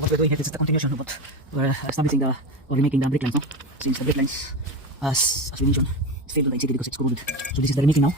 So what we're doing here, this is the continuation of what we're establishing the, or remaking the brick lines now. Since the brick lines, as we mentioned, it's failed to the NCT because it's corroded. So this is the remaking now of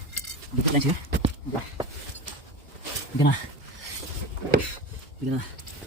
the brick lines here. Okay. We're gonna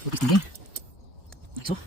put this thing in, like so.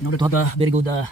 In order to have the very good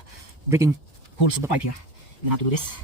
breaking holes of the pipe here, you're gonna have to do this.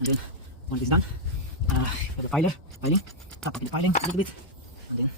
And then once it's done, with the piling, tap the piling a little bit, and then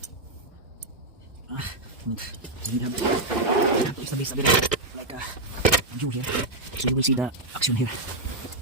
we have to establish a bit like a view here, so you will see the action here.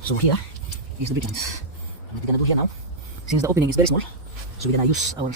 So here is the brick lines. And what we're gonna do here now, since the opening is very small, so we're gonna use our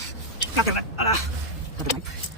cutter knife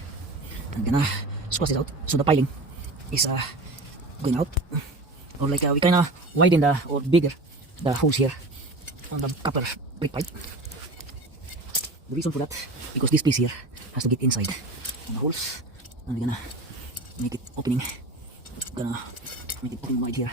and gonna squash it out so the piling is going out, or like we kind of widen the, or bigger the holes here on the copper brick pipe. The reason for that, because this piece here has to get inside the holes, and we're gonna make it opening, wide here,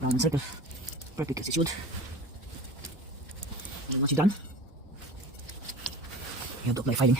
round and circle, perfect as it should. And once you're done, you have to apply filing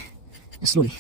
just slowly,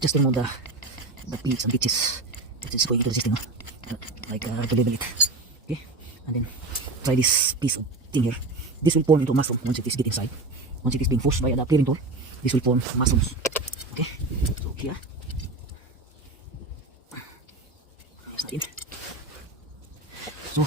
just to remove the peels and ditches that is going into the system, to label it. Okay, and then try this piece of thing here. This will form into a mushroom once it is getting inside. Once it is being forced by the clearing tool, this will form mushrooms. Okay, so here, here's that in. So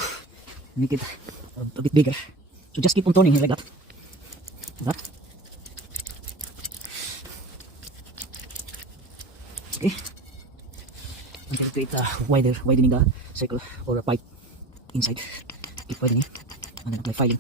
make it a bit bigger. So just keep on turning here like that. Like that. Okay, until you create widening the circle or a pipe inside. Keep widening, and then apply filing,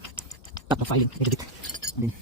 tap the filing a little bit, and then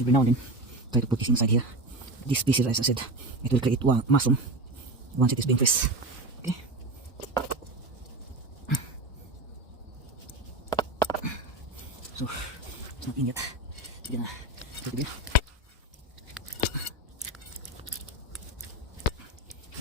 every now and then try to put this inside here. This piece here, as I said, it will create one mushroom once it is being pressed. Okay. So it's not in yet. We're gonna put it in.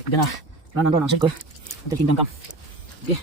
We're gonna run and run on circle until kingdom come. Okay,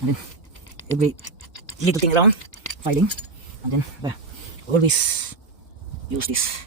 and then every little thing around, filing, and then always use this.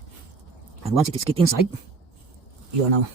And once it is get inside, you are now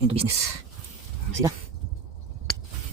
into business. See that?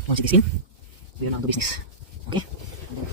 Once it is in, we are now into business. Okay? And then,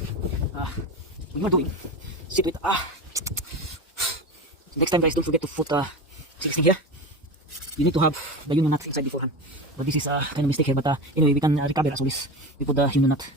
when you are doing, sit with next time guys, don't forget to put this thing here. You need to have the union nut inside beforehand. But this is kind of mistake here, but anyway, we can recover as always. We put the union nut.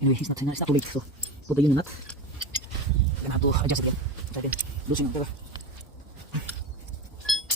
Anyway, it's not too late, so put the union nut. Then have to adjust it again. So I can loosen it.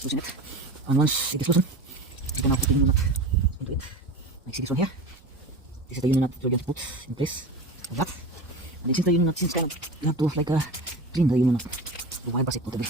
Loosen it. And once it is loosened, you can now put the union nut into it. Like see this one here. This is the union nut we're going to put in place. Like that. And since the union nut, since kind of, you have to like clean the union nut. The wire brush it, whatever.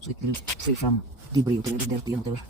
So it will free from debris, whatever, dirty and whatever.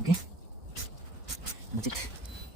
Okay? And that's it.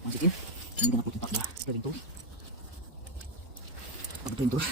Once it's in, I'm gonna put it back the clearing tool. Between tool.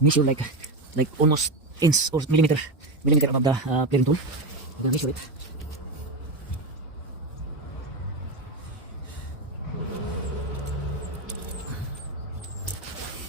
Measure like almost inch or millimeter above the clearing tool. I'm gonna measure it.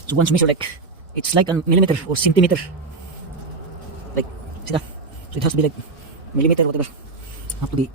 So once measure like it's like a millimeter or centimeter. Like see that? So it has to be like millimeter whatever. Have to be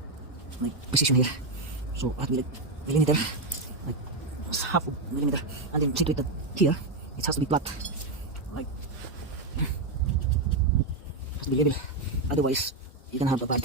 like precision here. So have to be like millimeter, like half of millimeter, and then situate that here. It has to be flat, like has to be level. Otherwise, you can have a bad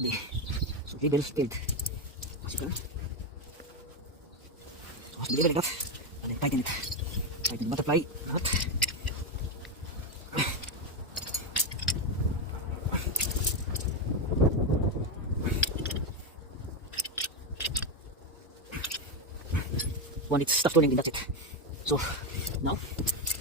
day. So level failed as you can. So has to be level like that, and then tighten it. Tighten the butterfly nut. When it's stuff turning, then that's it. So now,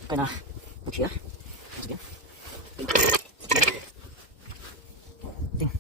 kinda put here, once again, thing,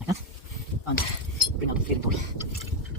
like that, and bring out the clearing tool.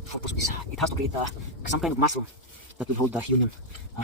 For this, it has to create some kind of mushroom that will hold the union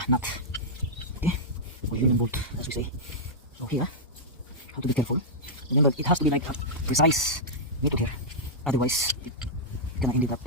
nut, okay, or union bolt, as we say. So here, have to be careful. Remember, it has to be like a precise method here. Otherwise, it's gonna end up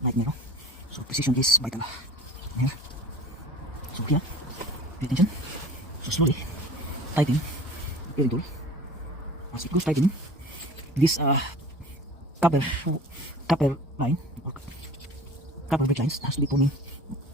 nightmare. So precision is vital here. So here, pay attention. So slowly tighten the clearing tool. As it goes tightening, this copper line or copper brake lines has to be forming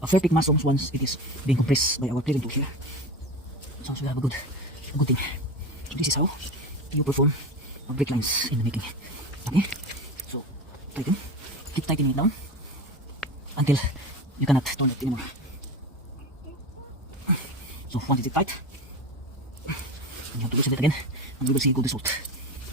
a fair thick mass once it is being compressed by our clearing tool here. So we have a good thing. So this is how you perform brake lines in the making. Okay, so tighten, keep tightening it down until you cannot turn it anymore. So once it's tight, you have to loosen it again, and we will see good result.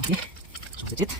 Okay, so that's it.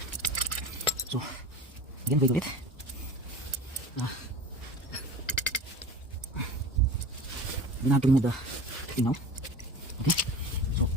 So again, wiggle it. You have to remove the thing now. Okay, so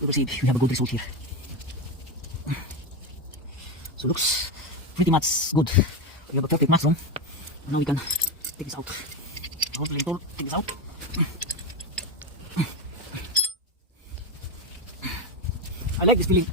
we will see if we have a good result here. So looks pretty much good. We have a perfect mushroom. Now we can take this out. Hold the little, take this out. I like this peeling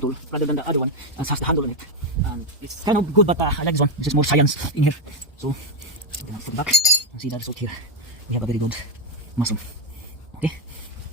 tool rather than the other one that has the handle on it. And it's kind of good, but I like this one. This is more science in here. So we can step back and see the result here. We have a very good mushroom. Okay,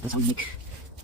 that's how we make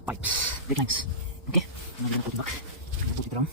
pipes, brake lines. Okay, now we're gonna put it back, put it around.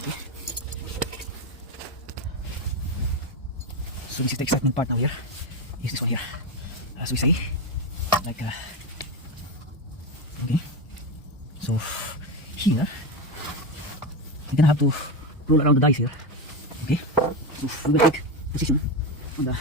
Okay. So this is the excitement part now here. Is this one here, as we say, like okay. So here we're gonna have to roll around the dice here. Okay, so we will take position on the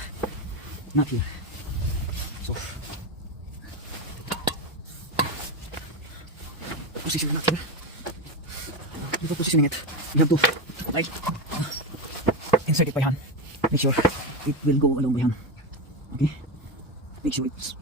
nut here. So position the nut here. Before positioning it, you have to like insert it by hand. Make sure it will go along by hand. Okay, make sure it's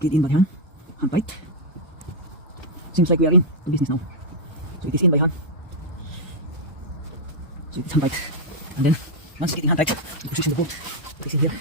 get in by hand tight. Seems like we are in the business now. So it is in by hand. So it is hand tight. And then once it's getting hand tight, you position the bolt. Place it here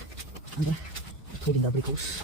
under holding the brake hose.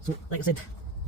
So like I said,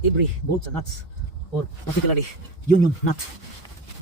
every bolts and nuts, or particularly union nut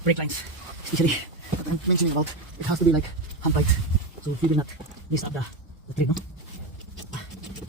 brake lines, especially that I'm mentioning about, it has to be like hand tight. So we will not mess up the thread, no?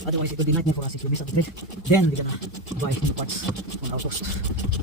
Otherwise it will be nightmare for us if we mess up the thread. Then we're gonna buy new parts on our cost.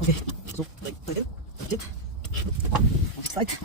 Okay, so like tighten, that's it. Once it's tight,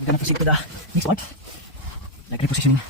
we're gonna proceed to the next part, like repositioning.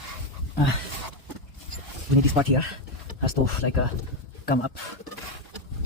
We need this part here, has to like come up.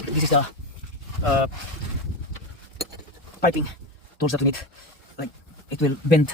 This is the piping tools that we need. Like it will bend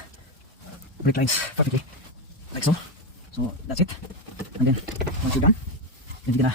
brake lines perfectly, like so. So that's it. And then once you're done, then we're gonna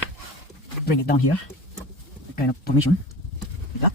bring it down here, that kind of formation, like that,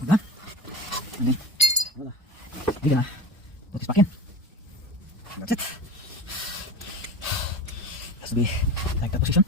like that. And then voila, we're gonna put this back in. That's it. Has to be like that position.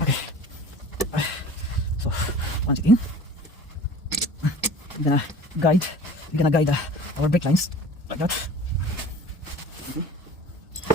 Okay. So once it's in, we're gonna guide our brake lines like that. Okay.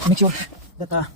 Make sure that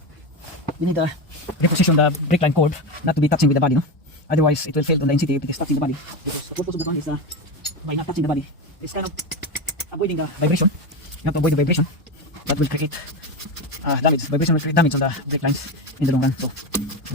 we need to reposition the brake line cord not to be touching with the body, no? Otherwise it will fail on the NCT if it is touching the body. Because the purpose of that one is by not touching the body, it's kind of avoiding the vibration. You have to avoid the vibration that will create damage. Vibration will create damage on the brake lines in the long run. So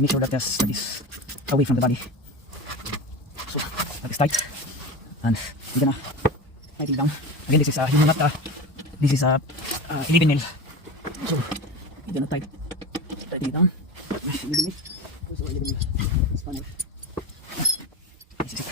make sure that that is away from the body. So that is tight, and we're gonna tighten it down. Again, this is this is 11 mil. So we're gonna tighten it down. 11 mil. Also 11 mil. Spanner. This is it.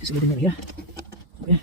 This is 11 mil here. Okay.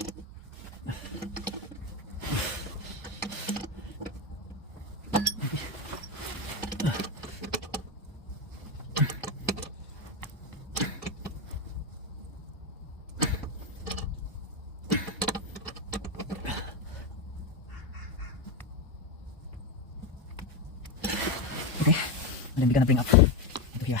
Okay, and then we're gonna bring up into here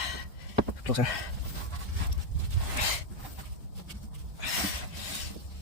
closer.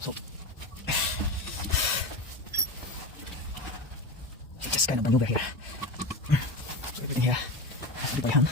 So just kind of maneuver here. So everything here has to be by hand.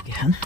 Okay, hand.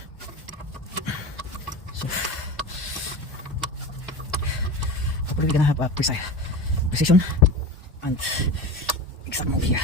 So hopefully we're gonna have a precision and exact move here.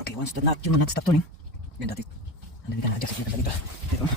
Okay, once the nut will not stop turning, then that's it. And then we can adjust it later. Later on.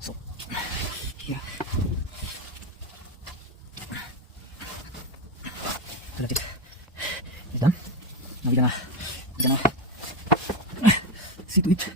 So, here. So that's it. It's done. Now we're gonna see to it.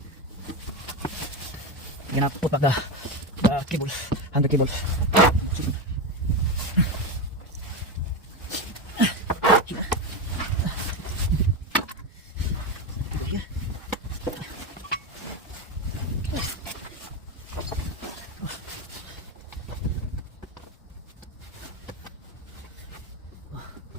We're gonna put back the cable, handle cable.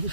Here.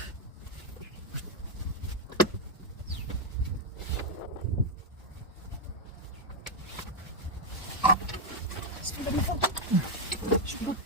Should be good.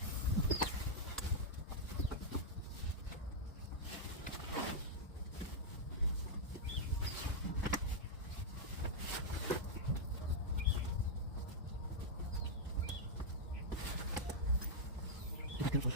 Be careful.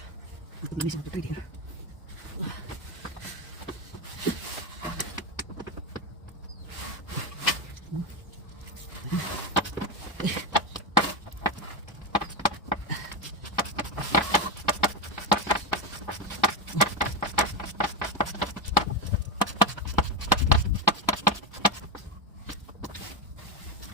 We could be missing the thread here.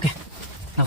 Okay, now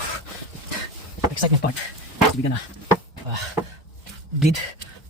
the excitement part is we're gonna bleed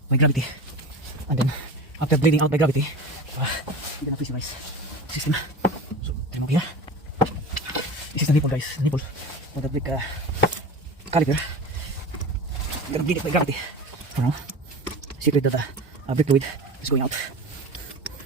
by gravity, and then after bleeding out by gravity, we're gonna pressurize the system. So remove here. This is the nipple, guys. The nipple for the brake caliper. We're gonna bleed it by gravity for now. Secret that the brake fluid is going out.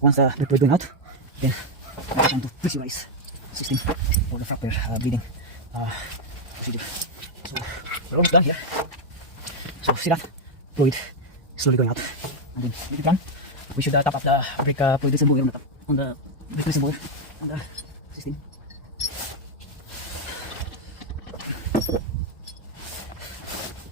Once the brake fluid going out, then we're going to pressurize system for the proper bleeding procedure. So we're almost done here. So see that fluid slowly going out, and then if you can, we should top up the brake fluid reservoir on the brake reservoir on the system.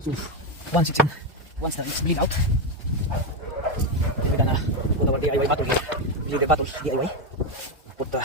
So once it's bleed out, we're gonna put our DIY bottle here. Bleeder bottle DIY. Put the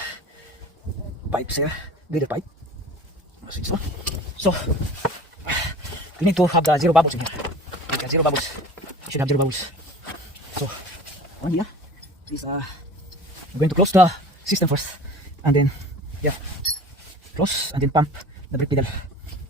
pipes here, bleeder pipe. So we need to have the zero bubbles in here. Like zero bubbles. You should have zero bubbles. So on here is I'm going to close the system first, and then close and then pump the brake pedal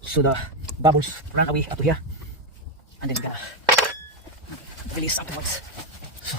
so the bubbles run away up to here, and then we're gonna release afterwards. So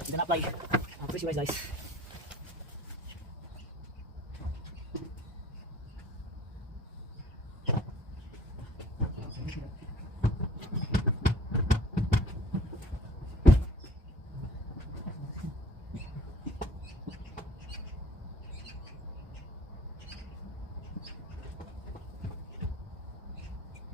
I'm gonna apply pressurized ice.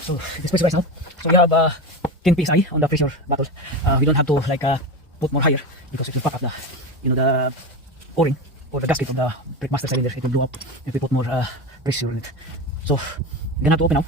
So it is pressurized now. So we have 10 psi on the pressure bottle. We don't have to put more higher because it will pop up the O-ring or the gasket of the brake master cylinder. It will blow up if we put more pressure in it. So we're gonna have to open now.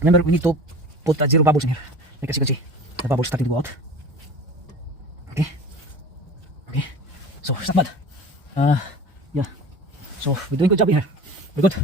Remember, we need to put zero bubbles in here. Like as you can see, the bubbles starting to go out. Okay. So it's not bad. Yeah. So we're doing good job in here. We're good.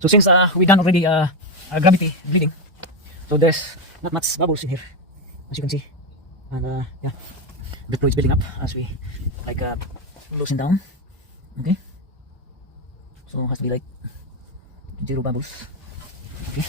So since we done already gravity bleeding, so there's not much bubbles in here, as you can see, and the fluid is building up as we loosen down. Okay. So has to be like 0 bubbles. Okay.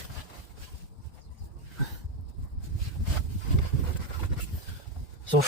So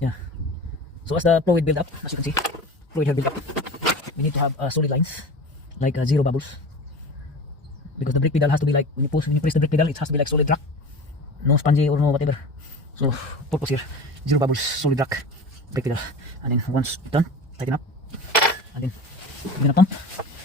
yeah. So as the fluid build up, as you can see, fluid here build up, we need to have solid lines, like 0 bubbles. Because the brake pedal has to be like, when you press the brake pedal, it has to be like solid rock, no spongy or no whatever. So purpose here, 0 bubbles, solid rock, brake pedal. And then once done, tighten up, and then you're gonna pump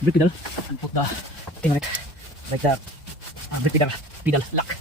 brake pedal and put the thing on it, like the brake pedal lock,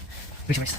pressurized.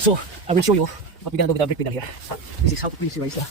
So I will show you what we're gonna do with the brake pedal here. This is how to pressurize the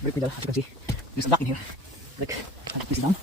brake pedal. As you can see, there's a lock in here. Like, I place it down,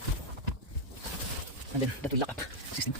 and then that will lock up system.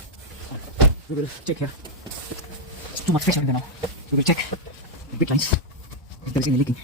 We will check here. It's too much pressure in there now. We will check the brake lines if there is any leaking.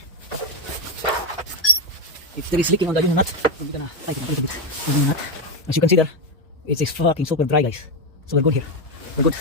If there is leaking on the union nut, then we're gonna tighten a little bit the union nut. As you can see there, it's fucking super dry, guys. So we're good here. We're good.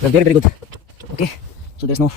We're very, very good. Okay. So there's no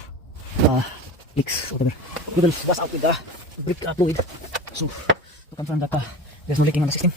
leaks, whatever. We will wash out with the brake fluid, so to confirm that there's no leaking on the system.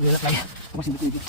We will apply washing liquid.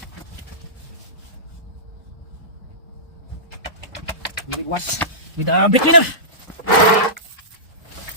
Wash with the brake cleaner.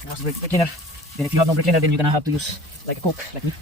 Wash the brake cleaner. Then if you have no brake cleaner, then you're gonna have to use like a Coke, like me.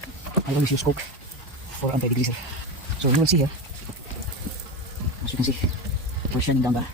I always use Coke for anti-degreaser. So you will see here, as you can see, we're shining down the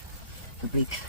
brake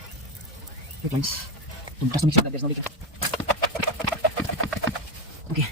lines just to make sure that there's no leak. Okay,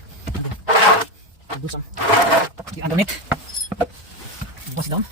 I'll do some here underneath. Wash it down,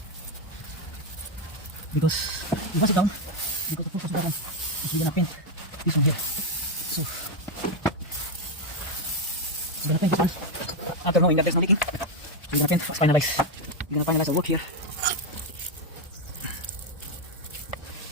because you wash it down because the purpose of that one is we're gonna paint this one here. So we're gonna paint this one after knowing that there's no leaking. So we're gonna paint, finalize. We're gonna finalize the work here.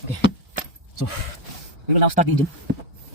Okay, so we will now start the engine.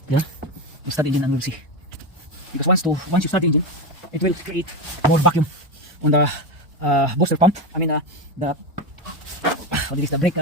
Yeah, we'll start the engine and we'll see. Because once you start the engine, it will create more vacuum on the booster pump. I mean the brake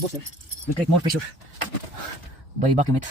booster will create more pressure by vacuum. It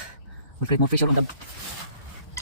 will create more pressure on the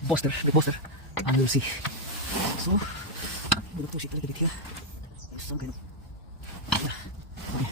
brake booster, and we'll see. So I'm gonna push it a little bit here. There's some kind of okay.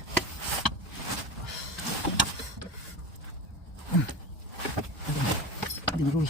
I'm gonna roll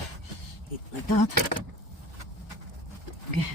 it like that. Okay,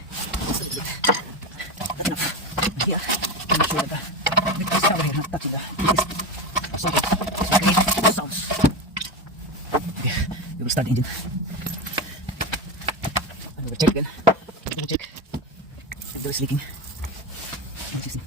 just a little bit. That's enough. Here, make sure that the brake is covered here, not touching the socket. So create sounds. Okay, we will start the engine. And we will check then. We will check if there is leaking. Let's see.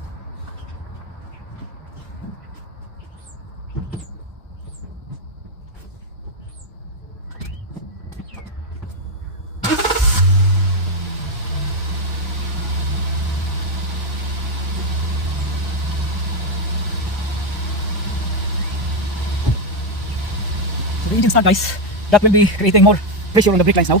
So the engine start, guys. That will be creating more pressure on the brake lines now.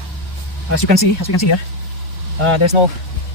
As you can see here, there's no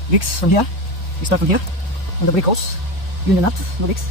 leaks from here. We start from here on the brake hose, union nut, no leaks,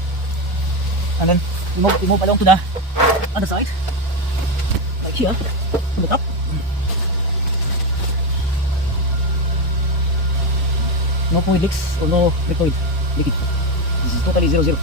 and then we move along to the other side, like here, to the top. No fluid leaks or no brake fluid leaking. This is totally 0-0.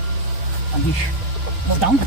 And we move down,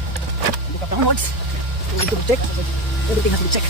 look up downwards. We need to check. Everything has to be checked.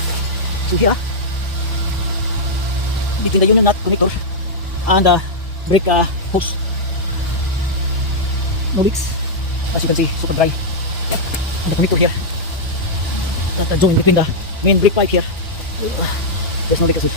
So here, between the union nut connector and the brake hose, no leaks. As you can see, super dry. And the connector here, at the joint between the main brake pipe here, there's no leak as well.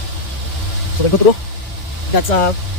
So we're good to go. That's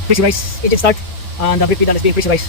pressurized engine start, and the brake pedal is being pressurized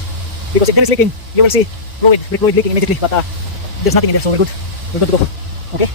Because if there is leaking, you will see brick fluid leaking immediately. But there's nothing in there, so we're good. We're good to go. Okay.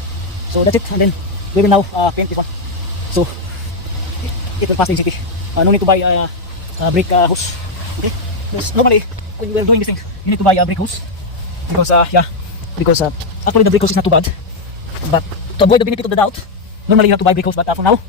So that's it, and then we will now paint this one. So it will pass the city. No need to buy a brick hose. Okay. Because normally when we are doing this thing, you need to buy a brick hose. Because because actually the brick hose is not too bad. But to avoid the benefit of the doubt, normally you have to buy brick hose. But for now,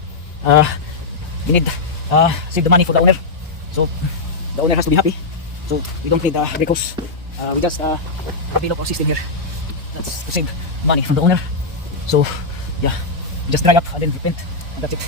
we need save the money for the owner. So the owner has to be happy. So we don't need brick hose. We just develop our system here. That's to save money from the owner. So yeah, just dry up and then repaint, and that's it.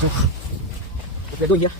So what we're doing here,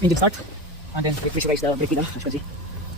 engine start, and then we pressurize the brake pedal. As you can see,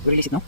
we release it now.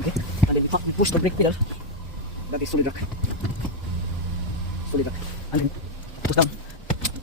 Okay, and then we push the brake pedal. That is solid rock. Solid rock. And then push down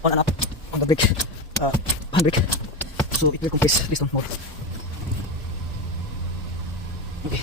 on and up on the brake, handbrake. So it will compress piston more. Okay.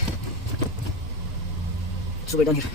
So we're done here.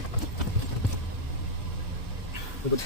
We're good.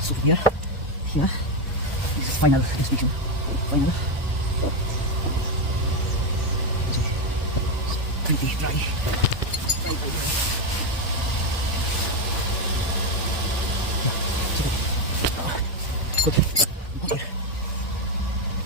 So here, this is final inspection. Final. Pretty dry. Good. Okay.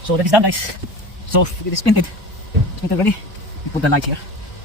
So that is done, guys. So it is painted. It's painted ready. We put the light here,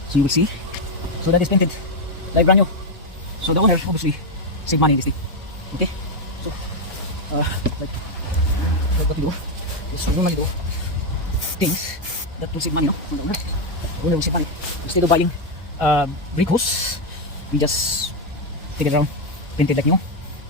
so you will see. So that is painted like brand new. So the owner obviously save money in this thing. Okay. So like what we do is we normally do things that will save money, no, from the owner. The owner will save money. Instead of buying brick hose, we just take it around, paint it like new.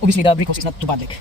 Obviously the brick hose is not too bad, like.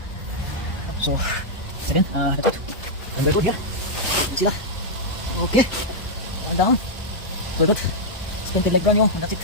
So second, that's it. And we're good here. You see that? Okay. One down. We're good. It's painted like brand new, and that's it.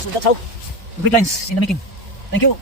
So that's how the brick lines in the making. Thank you.